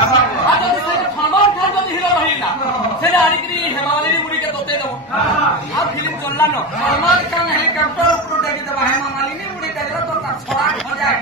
आज से सलमान खान जो हिरो रहिला से आडिकरी हेमामालिनी मुड़ी के तोते दो अब फिल्म करला न सलमान खान हेलीकॉप्टर ऊपर देखि दबा हेमामालिनी मुड़ी देखला तो छड़ा हो जाए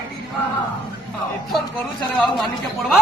कीर्तन करू सरे बाबू मानी के पड़वा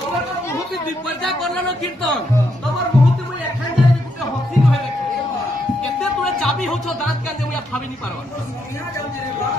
तोमर तो बहुत विपर्या करला न कीर्तन तोमर बहुत मुई एखान जाय गुटे हसी न होय देखे केते तोरे चाबी होछो दांत का दे मुया भाबी नी पारवा सोनिया जाउ रे बा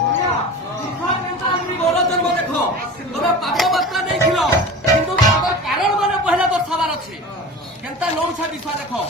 सोनिया दिखा केनता आदमी गोरा जन्म देखो तोरा पापा बात्रा नहीं खिलो किंतु तोर कारण माने पहला तो सवाल अछि केनता लोन छा विश्वास देखो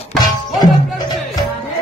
बोल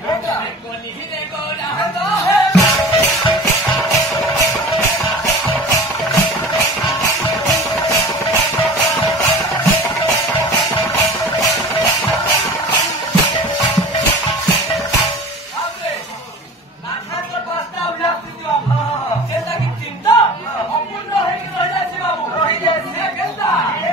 प्रेम से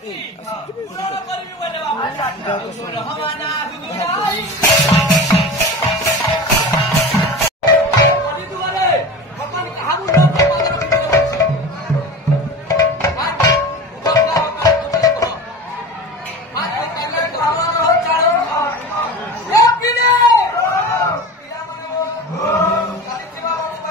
पूरा करबी बोले बाबू रहमाना दुनियाई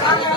Sani